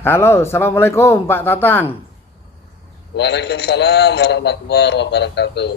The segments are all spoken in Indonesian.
Halo, assalamualaikum Pak Tatang. Waalaikumsalam warahmatullahi wabarakatuh.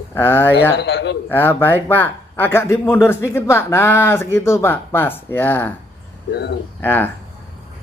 Ya, Kabar bagus. baik Pak. Agak mundur sedikit Pak. Nah, segitu Pak, pas. Ya, Ya. ya.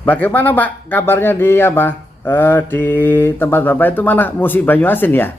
Bagaimana Pak kabarnya di apa? Di tempat Bapak itu mana? Musi Banyuasin ya?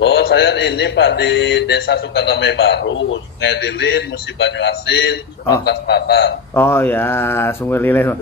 Oh, saya ini Pak di Desa Sukadamai Baru, Sungai Lilin, Musi Banyuasin, Sumatera Selatan. Oh ya, Sungai Lilin.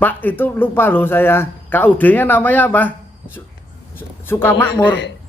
Pak, itu lupa loh saya. KUD-nya namanya apa? Sukamakmur. Ini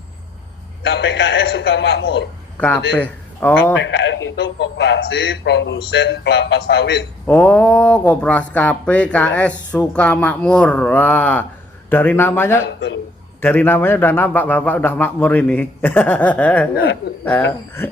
KPKS Sukamakmur. KP. Jadi, Oh. KPKS itu Koperasi Produsen Kelapa Sawit. Oh, Koperasi KPKS Sukamakmur. Wah, dari namanya Betul. udah nampak Bapak udah makmur ini.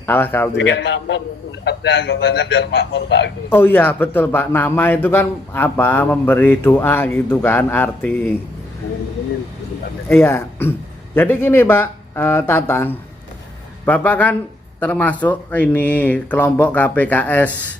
Alhamdulillah. Bikin makmur, artinya anggotanya biar makmur bagus. Oh iya, betul Pak. Nama itu kan apa? Memberi doa gitu kan arti. Iya. Jadi gini Pak Tatang. Bapak kan termasuk ini kelompok KPKS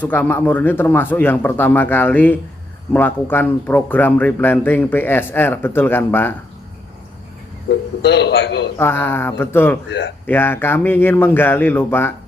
Sukamakmur ini termasuk yang pertama kali melakukan program replanting PSR, betul kan Pak? Betul, bagus. Betul. Ya. Ya, kami ingin menggali loh Pak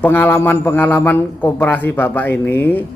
pengalaman-pengalaman koperasi Bapak ini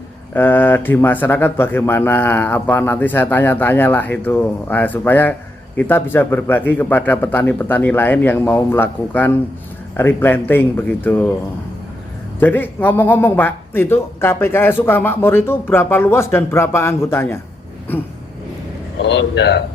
di masyarakat bagaimana, apa nanti saya tanya-tanya lah itu supaya kita bisa berbagi kepada petani-petani lain yang mau melakukan replanting begitu. Jadi ngomong-ngomong Pak, itu KPKS Sukamakmur itu berapa luas dan berapa anggotanya? Oh ya,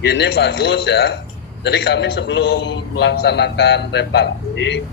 ini bagus ya. Jadi kami sebelum melaksanakan replanting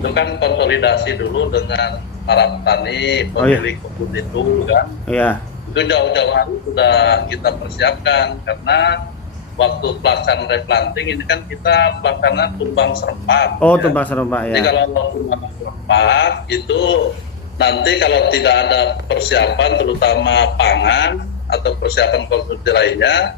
itu kan konsolidasi dulu dengan para petani pemilik kebun itu kan. Iya. Itu jauh-jauh hari sudah kita persiapkan karena waktu pelaksanaan replanting ini kan kita pelaksanaan tumbang serempak. Oh, ya. tumbang serempak ya. Jadi kalau tumbang serempak itu nanti kalau tidak ada persiapan terutama pangan atau persiapan konsumsi lainnya,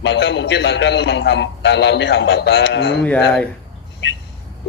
maka mungkin akan mengalami hambatan. Ya.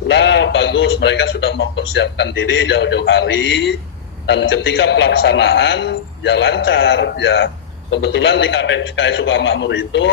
Nah, bagus mereka sudah mempersiapkan diri jauh-jauh hari dan ketika pelaksanaan ya lancar ya. Kebetulan di KPKS Sukamakmur itu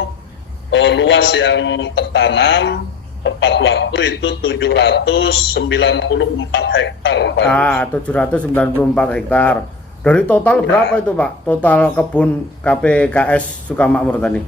luas yang tertanam tepat waktu itu 794 hektar. Pak. 794 hektar. Dari total berapa itu Pak? Total kebun KPKS Sukamakmur tadi?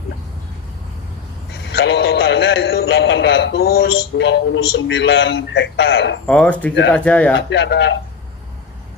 Kalau totalnya itu 829 hektar. Oh, sedikit aja ya. Tapi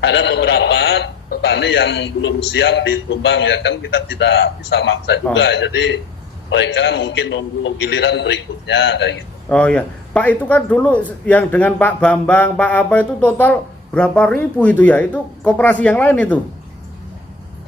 ada beberapa petani yang belum siap ditumbang ya kan, kita tidak bisa maksa juga. Jadi mereka mungkin nunggu giliran berikutnya kayak gitu. Oh iya, Pak, itu kan dulu yang dengan Pak Bambang, Pak apa itu total berapa ribu itu ya? Itu koperasi yang lain itu?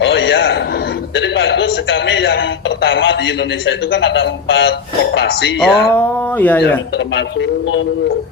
Oh iya, jadi bagus. Kami yang pertama di Indonesia itu kan ada 4 koperasi ya. Oh iya yang termasuk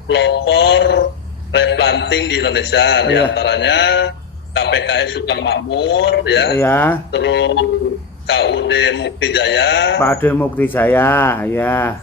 pelopor replanting di Indonesia. Di antaranya KPKS Sukamakmur ya. Iya. Terus KUD Mukti Jaya. KUD Mukti Jaya, ya.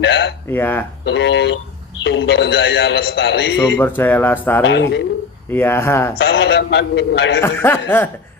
Ya. Iya. Terus Sumber Jaya Lestari. Sumber Jaya Lestari. Iya. Sama dan Agus.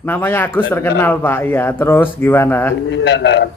Namanya Agus terkenal Pak. Iya. Terus gimana? Iya.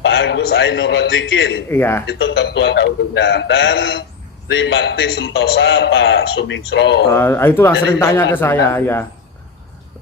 Pak Agus Ainur Rojikin. Iya. Itu ketua KUD-nya. Dan Sri Bakti Sentosa Pak Sumingsro. Itu yang sering tanya ke saya ya.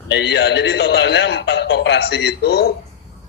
Iya, jadi totalnya 4 koperasi itu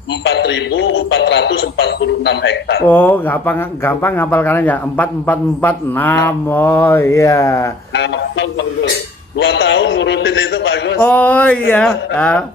4.446 hektar. Oh, gampang ngapal kalian ya. 4446. Oh iya. Hafal bagus. 2 tahun ngurusin itu bagus. Oh iya.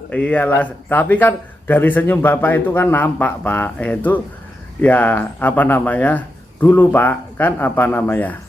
Iyalah. Tapi kan dari senyum Bapak itu kan nampak Pak. Itu ya apa namanya? Dulu Pak kan apa namanya?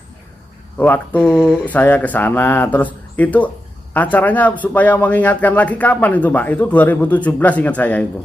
Waktu saya ke sana terus itu acaranya supaya mengingatkan lagi kapan itu Pak? Itu 2017 ingat saya itu.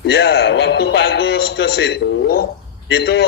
Ya, waktu Pak Agus ke situ, itu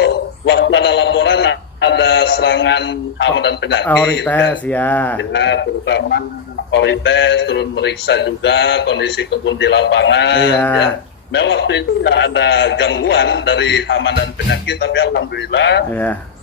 waktu ada laporan ada serangan hama dan penyakit. Orites ya. Ya, terutama Orites turun meriksa juga kondisi kebun di lapangan. Iya. Ya. Memang waktu itu nggak ada gangguan dari hama dan penyakit, tapi alhamdulillah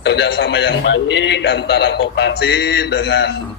kerjasama yang baik antara koperasi dengan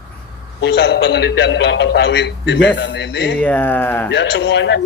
pusat penelitian kelapa sawit di Medan ini, ya semuanya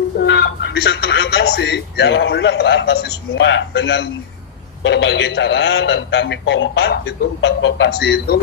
bisa teratasi. Ya alhamdulillah teratasi semua dengan berbagai cara, dan kami kompak itu 4 koperasi itu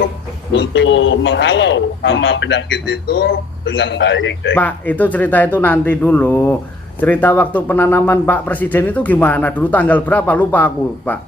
untuk menghalau hama penyakit itu dengan baik. Pak, itu cerita itu nanti dulu. Cerita waktu penanaman Pak Presiden itu gimana? Dulu tanggal berapa? Lupa aku, Pak.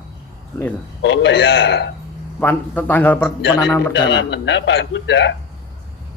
Itu. Oh ya. Tanggal penanaman perdana. Jalanannya bagus ya.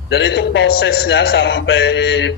Jadi itu prosesnya sampai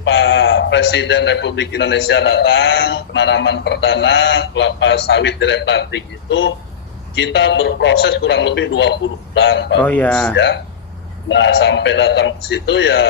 Pak Presiden Republik Indonesia datang, penanaman perdana kelapa sawit direct planting itu kita berproses kurang lebih 20 bulan Pak. Oh iya. Ya. Nah sampai datang ke situ ya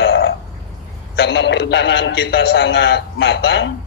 karena perencanaan kita sangat matang,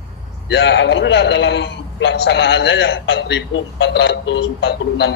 ya alhamdulillah dalam pelaksanaannya yang 4.446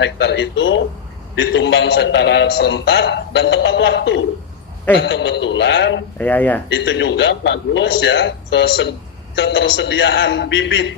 hektar itu ditumbang secara serentak dan tepat waktu. Nah, kebetulan itu juga bagus ya, ketersediaan bibit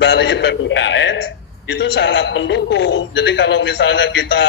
dari PPKS itu sangat mendukung. Jadi kalau misalnya kita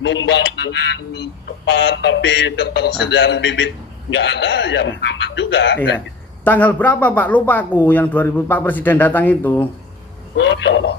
numbang dengan tepat tapi ketersediaan bibit nggak ada, ya amat juga. Gitu. Tanggal berapa Pak? Lupa aku yang 2000 Pak Presiden datang itu.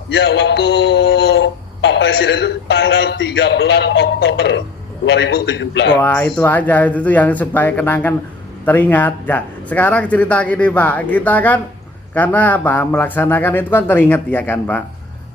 Ya waktu Pak Presiden itu tanggal 13 Oktober 2017. Wah itu aja, itu yang supaya kenangan teringat. Ya sekarang cerita gini Pak, kita kan karena apa melaksanakan itu kan teringat ya kan Pak.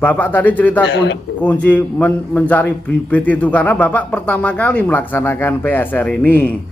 Bapak tadi cerita kunci mencari bibit itu karena Bapak pertama kali melaksanakan PSR ini,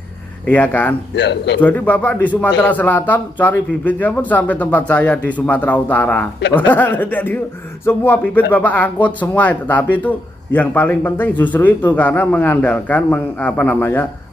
iya kan? Ya, betul. Jadi Bapak di Sumatera Selatan cari bibitnya pun sampai tempat saya di Sumatera Utara. Jadi semua bibit Bapak angkut semua, tapi itu yang paling penting justru itu karena mengandalkan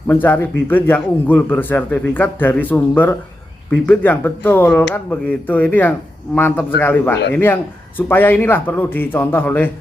mencari bibit yang unggul bersertifikat dari sumber bibit yang betul kan begitu. Ini yang mantap sekali Pak. Ini yang supaya inilah perlu dicontoh oleh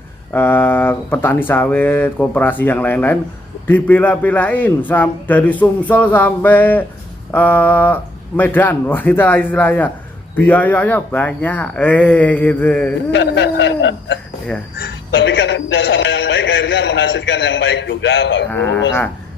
petani sawit, koperasi yang lain-lain, dibela-belain dari Sumsel sampai Medan. Wah itu istilahnya biayanya banyak gitu. Ya. Tapi kan kerjasama yang baik akhirnya menghasilkan yang baik juga Pak.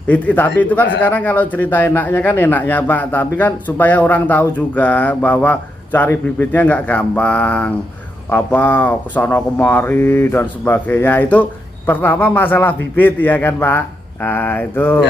Tapi itu kan sekarang kalau cerita enaknya kan enaknya Pak, tapi kan supaya orang tahu juga bahwa cari bibitnya nggak gampang, apa kesana kemari dan sebagainya. Itu pertama masalah bibit ya kan Pak. Nah itu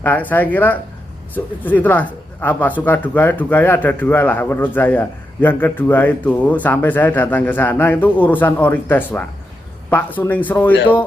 saya kira itulah apa suka duganya ada dua lah menurut saya. Yang kedua itu sampai saya datang ke sana itu urusan Oriktes Pak. Pak Suningsro itu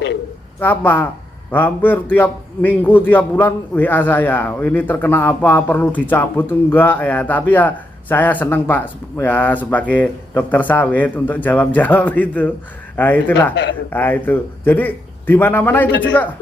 apa hampir tiap minggu tiap bulan WA saya, ini terkena apa, perlu dicabut enggak ya, tapi ya saya senang Pak ya sebagai dokter sawit untuk jawab itu. Nah itulah. Nah itu. Jadi di mana-mana itu juga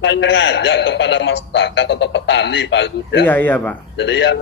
saya ngajak kepada masyarakat atau petani bagus ya. Iya Pak. Jadi ya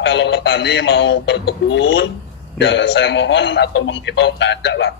kalau petani mau berkebun ya saya mohon atau menghimbau ngajak lah.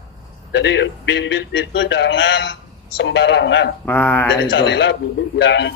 Jadi bibit itu jangan sembarangan. Jadi carilah bibit yang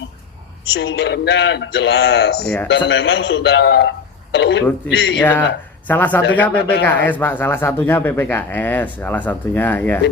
sumbernya jelas dan memang sudah teruji. Ya, salah satunya PPKS Pak, salah satunya PPKS, salah satunya ya.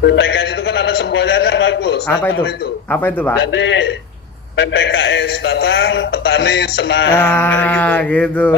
PPKS itu kan ada semboyannya bagus. Apa itu? Apa itu Pak? Jadi PPKS datang, petani senang. Gitu.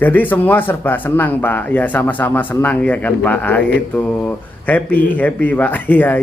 Jadi semua serba senang Pak, ya sama-sama senang ya kan Pak, itu happy Pak, iya.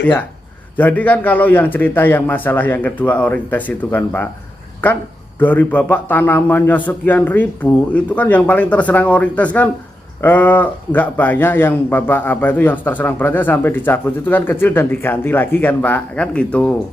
Ya, jadi kan kalau yang cerita yang masalah yang kedua Oriktes itu kan Pak, kan dari Bapak tanamannya sekian ribu, itu kan yang paling terserang Oriktes kan nggak banyak yang Bapak apa itu yang terserang beratnya sampai dicabut itu kan kecil dan diganti lagi kan Pak, kan gitu.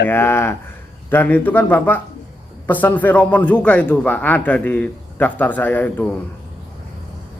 Ya, dan itu kan Bapak pesan feromon juga itu Pak, ada di daftar saya itu.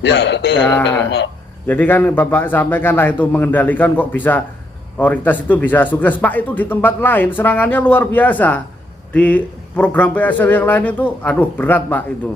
Ya betul. Nah, jadi kan Bapak sampaikan lah itu mengendalikan kok bisa Oriktes itu bisa sukses Pak. Itu di tempat lain serangannya luar biasa. Di program PSR yang lain itu aduh berat Pak itu.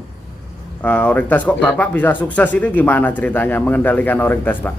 Oriktes kok Bapak bisa sukses ini gimana ceritanya mengendalikan Oriktes Pak?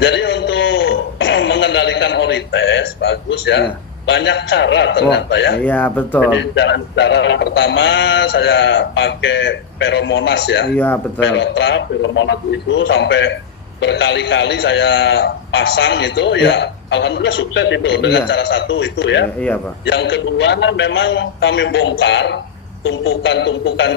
Jadi untuk mengendalikan Oriktes bagus ya. Banyak cara ternyata ya. Iya betul. Jadi cara pertama saya pakai feromonas ya. Iya betul. Ferotrap, feromonas itu sampai berkali-kali saya pasang itu ya alhamdulillah sukses itu dengan cara satu itu ya. Iya Pak. Yang kedua memang kami bongkar tumpukan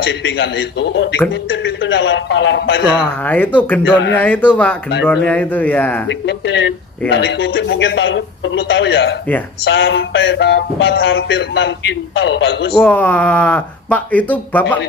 cipingan itu, dikutip itu larva-larvanya. Wah, itu gendonnya itu Pak, gendonnya itu ya. Dikutip. Nah, dikutip mungkin Bagus perlu tahu ya. Iya. Sampai dapat hampir 6 kintal Bagus. Wah, Pak itu Bapak.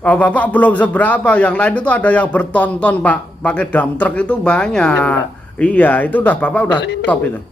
Oh, Bapak belum seberapa, yang lain itu ada yang bertonton Pak, pakai dump truck itu banyak. Iya, itu udah Bapak udah top itu.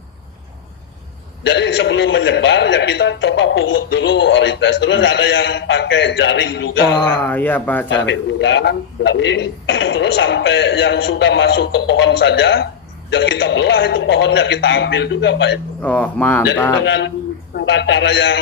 Jadi sebelum menyebar ya kita coba pungut dulu orites. Terus ada yang pakai jaring juga. Oh iya Pak, jaring. Terus sampai yang sudah masuk ke pohon saja, ya kita belah itu pohonnya, kita ambil juga Pak itu. Oh mantap. Jadi dengan cara-cara yang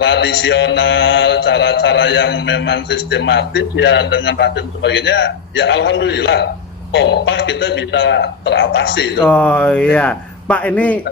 tradisional, cara-cara yang memang sistematis ya dengan racun sebagainya, ya alhamdulillah kompak kita bisa teratasi itu. Oh iya. Pak ini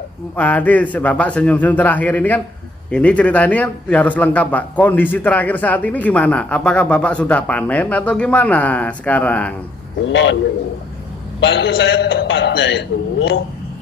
Bapak senyum-senyum terakhir ini kan, ini cerita ini kan ya harus lengkap Pak. Kondisi terakhir saat ini gimana? Apakah Bapak sudah panen atau gimana sekarang? Oh iya. Bagus, saya tepatnya itu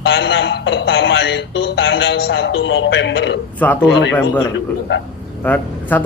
tanam pertama itu tanggal 1 November 1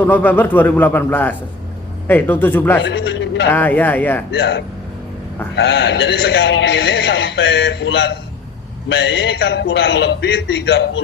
November 2018. Itu 17. 2017. Ah ya. Nah, jadi sekarang ini sampai bulan Mei kan kurang lebih 31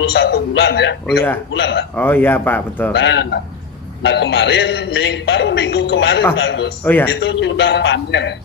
bulan ya. 30 bulan lah. Oh iya Pak, betul. Nah kemarin baru minggu kemarin Bagus. Oh iya. Itu sudah panen.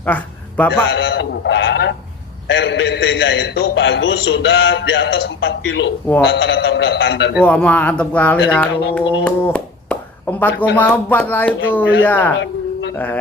Bapak. Rata-rata RBT-nya itu Bagus sudah di atas 4 kilo. Rata-rata berat tandan. Wah, mantap kali. Aduh. 4,4 lah itu ya.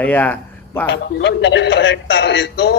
Ya. Pak. 4 kilo jadi per hektar itu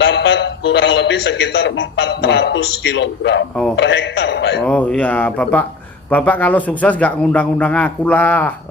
dapat kurang lebih sekitar 400 kilogram per hektar Pak. Oh iya, Bapak kalau sukses nggak ngundang-undang aku lah.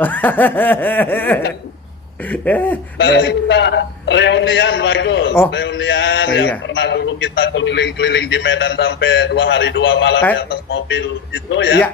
Nanti kita reunian Bagus. Reunian yang pernah dulu kita keliling-keliling di Medan sampai 2 hari 2 malam di atas mobil itu ya. Iya,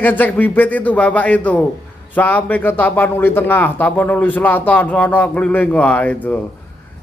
ngecek bibit itu Bapak itu. Sampai ke Tapanuli Tengah, Tapanuli Selatan, sana keliling wah itu.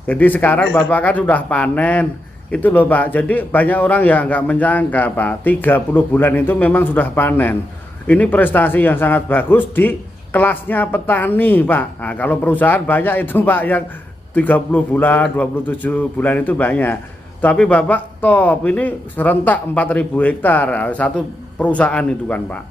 Jadi sekarang Bapak kan sudah panen, itu loh Pak. Jadi banyak orang yang nggak menyangka Pak, 30 bulan itu memang sudah panen. Ini prestasi yang sangat bagus di kelasnya petani Pak. Nah, kalau perusahaan banyak itu Pak yang 30 bulan, 27 bulan itu banyak. Tapi Bapak top, ini serentak 4.000 hektar, satu perusahaan itu kan Pak.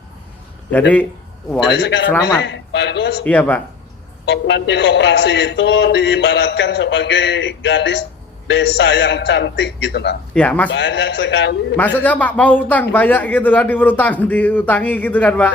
Jadi, wah ini selamat. Ini bagus. Iya Pak. Koperasi itu diibaratkan sebagai gadis desa yang cantik gitu nah. Ya Mas. Banyak sekali. Maksudnya Pak mau utang banyak gitu kan, diutangi gitu kan Pak.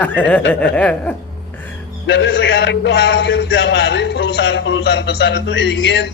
Jadi sekarang itu hampir tiap hari perusahaan-perusahaan besar itu ingin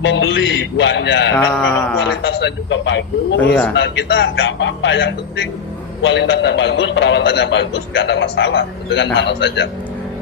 membeli buahnya. Kan memang kualitasnya juga bagus. Iya. Nah kita nggak apa-apa, yang penting kualitasnya bagus, perawatannya bagus, nggak ada masalah dengan mana saja.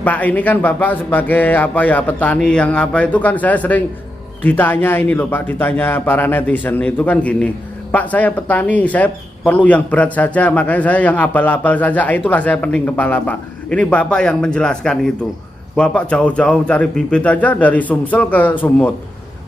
Pak ini kan Bapak sebagai petani yang itu kan saya sering ditanya ini loh Pak, ditanya para netizen itu kan gini, Pak saya petani, saya perlu yang berat saja, makanya saya yang abal-abal saja, itulah saya pening kepala Pak. Ini Bapak yang menjelaskan gitu, Bapak jauh-jauh cari bibit aja dari Sumsel ke Sumut.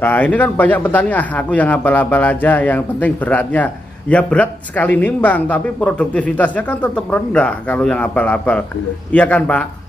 Nah ini kan banyak petani, aku yang abal-abal aja, yang penting beratnya. Ya berat sekali nimbang, tapi produktivitasnya kan tetap rendah kalau yang abal-abal. Iya kan Pak?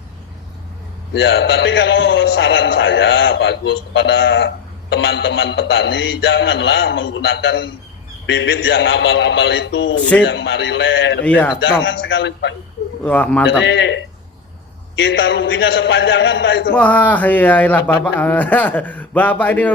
Ya, tapi kalau saran saya bagus kepada teman-teman petani, janganlah menggunakan bibit yang abal-abal itu, yang marilet. Iya, jangan sekali Pak. Wah, mantap. Jadi kita ruginya sepanjangan Pak itu. Wah, iyalah Bapak. Bapak ini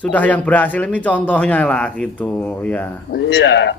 sudah yang berhasil, ini contohnya lah gitu, ya. Iya.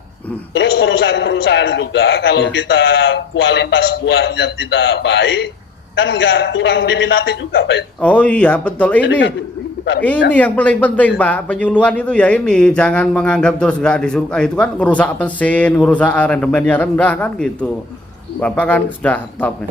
Terus perusahaan-perusahaan juga kalau kita kualitas buahnya tidak baik, kan nggak kurang diminati juga Pak. Oh iya betul. Ini yang paling penting Pak, penyuluhan itu ya ini, jangan menganggap terus nggak disuruh, itu kan ngerusak mesin, ngerusak rendemennya rendah kan gitu. Bapak kan sudah top ya.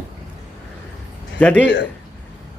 Jadi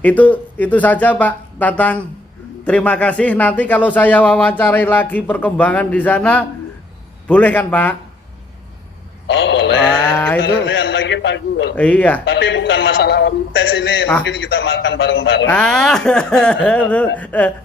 itu saja Pak Tatang. Terima kasih. Nanti kalau saya wawancarai lagi perkembangan di sana, boleh kan Pak? Oh boleh. Nah, kita itu lagi bagus. Iya. Tapi bukan masalah orites sukses ini, mungkin kita makan bareng-bareng.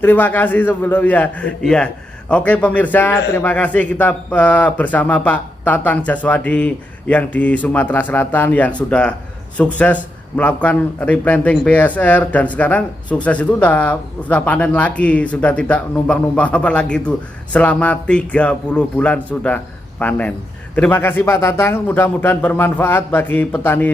Terima kasih sebelumnya. Iya. Oke pemirsa, terima kasih kita bersama Pak Tatang Jaswadi yang di Sumatera Selatan yang sudah sukses melakukan replanting PSR dan sekarang sukses itu sudah panen lagi, sudah tidak numpang-numpang apa lagi itu, selama 30 bulan sudah panen. Terima kasih Pak Tatang, mudah-mudahan bermanfaat bagi petani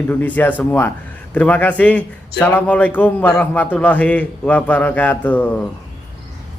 Indonesia semua. Terima kasih. Assalamualaikum warahmatullahi wabarakatuh.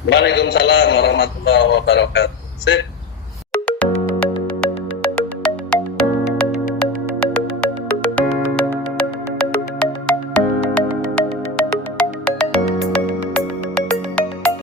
Waalaikumsalam warahmatullahi wabarakatuh. Sip.